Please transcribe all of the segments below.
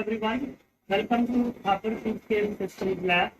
everyone. Welcome to Thapar Freescale Systems Lab.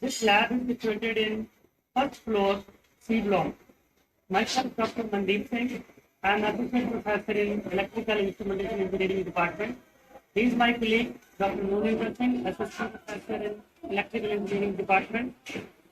This lab is situated in first floor, C block. Myself, Dr. Mandeep Singh. I am Associate Professor in Electrical Instrumentation Engineering Department. He is my colleague, Dr. Mohinder Singh, Assistant Professor in Electrical Engineering Department.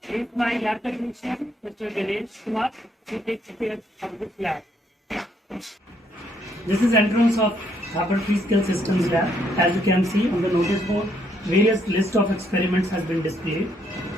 He is my lab technician, Mr. Ganesh Kumar, who takes care of this lab. This is entrance of Thapar Freescale Systems Lab. As you can see on the notice board, various list of experiments has been displayed.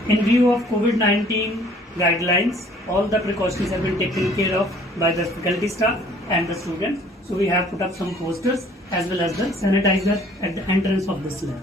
In view of COVID-19 guidelines, all the precautions have been taken care of by the faculty staff and the students. So we have put up some posters as well as the sanitizer at the entrance of this lab.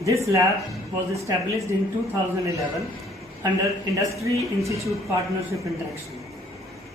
This lab was established in 2011 under Industry Institute Partnership Interaction.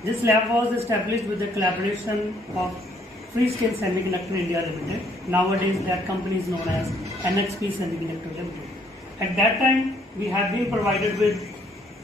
This lab was established with the collaboration of Freescale Semiconductor India Limited. Nowadays that company is known as NXP Semiconductor Limited. At that time we have been provided with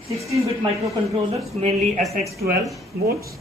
16-bit microcontrollers, mainly SX12 boards,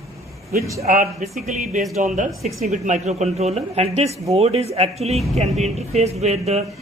which are basically based on the 16-bit microcontroller, and this board is actually can be interfaced with the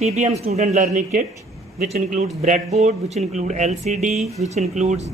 PBM student learning kit, which includes breadboard, which include LCD, which includes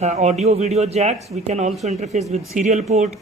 audio video jacks. We can also interface with serial port.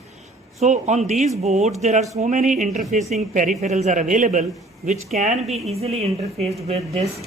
So on these boards there are so many interfacing peripherals are available which can be easily interfaced with this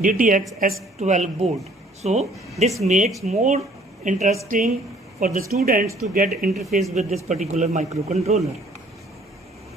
DTX S12 board. So this makes more interesting for the students to get interface with this particular microcontroller.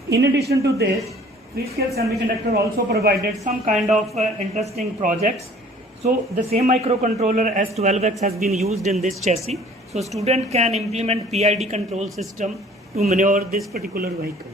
In addition to this, Freescale Semiconductor also provided some kind of interesting projects. So the same microcontroller S12X has been used in this chassis. So student can implement PID control system to maneuver this particular vehicle.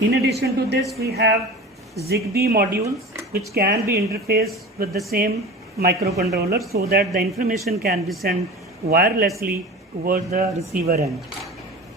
In addition to this, we have Zigbee modules which can be interfaced with the same microcontroller so that the information can be sent wirelessly toward the receiver end.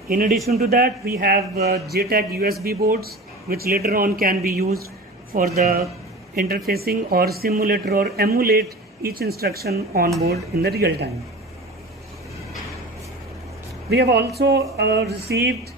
In addition to that, we have JTAG USB boards which later on can be used for the interfacing or simulate or emulate each instruction on board in the real time. We have also received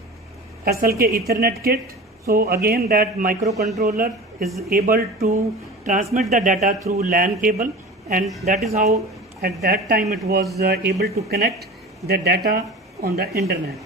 SLK Ethernet kit. So again that microcontroller is able to transmit the data through LAN cable, and that is how at that time it was able to connect the data on the internet.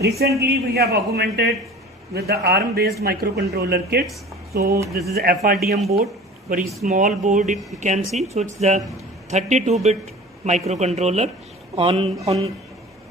Recently we have augmented with the ARM based microcontroller kits. So this is FRDM board, very small board if you can see. So it's the 32-bit microcontroller on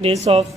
base of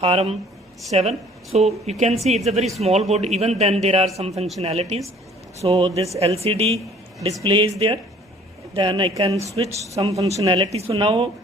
ARM7. So you can see it's a very small board. Even then there are some functionalities. So this LCD display is there. Then I can switch some functionality. So now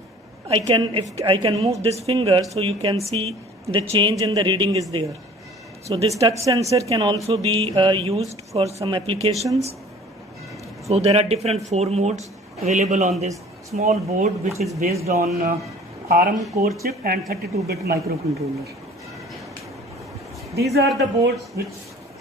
I can move this finger, so you can see the change in the reading is there. So this touch sensor can also be used for some applications. So there are different 4 modes available on this small board which is based on ARM core chip and 32-bit microcontroller. These are the boards which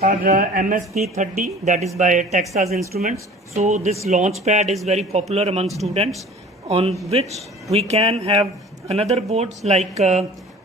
are MSP30, that is by Texas Instruments. So this launch pad is very popular among students, on which we can have another boards like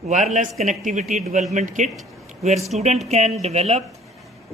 wireless connectivity development kit, where student can develop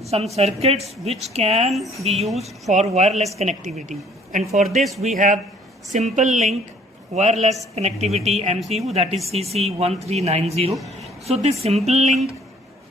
some circuits which can be used for wireless connectivity. And for this we have Simple Link wireless connectivity MCU, that is CC1390. So this Simple Link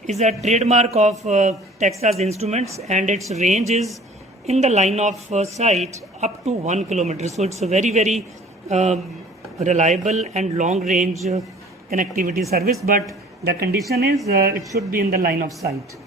is a trademark of Texas Instruments, and its range is in the line of sight up to 1 kilometer. So it's a very reliable and long range connectivity service, but the condition is it should be in the line of sight.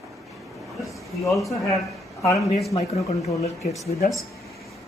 We also have ARM based microcontroller kits with us.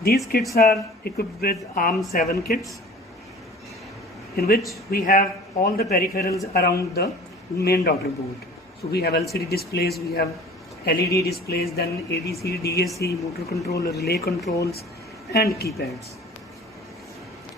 These kits are equipped with ARM7 kits, in which we have all the peripherals around the main daughter board. So we have LCD displays, we have LED displays, then ADC, DAC, motor controller, relay controls, and keypads.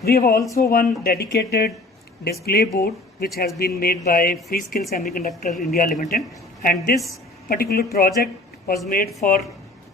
We have also one dedicated display board which has been made by Freescale Semiconductor India Limited, and this particular project was made for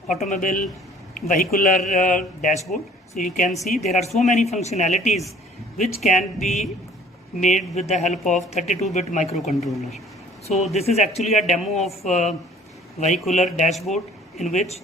automobile vehicular dashboard. So you can see there are so many functionalities which can be made with the help of 32-bit microcontroller. So this is actually a demo of vehicular dashboard in which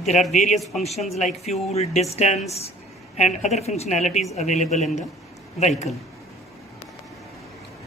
there are various functions like fuel, distance and other functionalities available in the vehicle.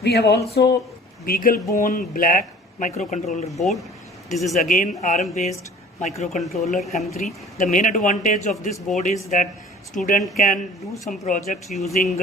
We have also Beagle Bone Black microcontroller board. This is again ARM based microcontroller M3. The main advantage of this board is that student can do some projects using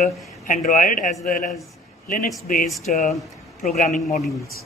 Android as well as Linux based programming modules.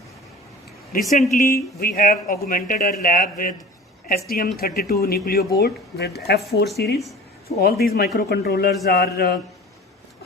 Recently we have augmented our lab with STM32 Nucleo board with F4 series. So all these microcontrollers are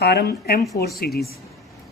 ARM M4 series.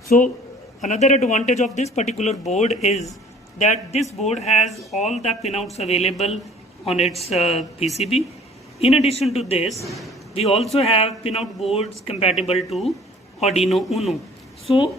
So another advantage of this particular board is that this board has all the pinouts available on its PCB. In addition to this, we also have pinout boards compatible to Arduino Uno. So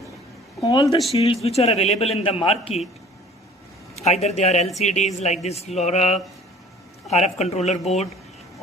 all the shields which are available in the market, either they are LCDs like this LoRa RF controller board,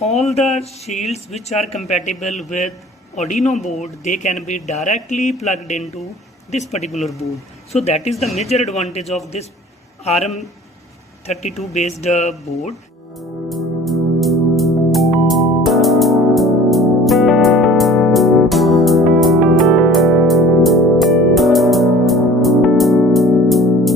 all the shields which are compatible with Arduino board, they can be directly plugged into this particular board. So that is the major advantage of this ARM32 based board.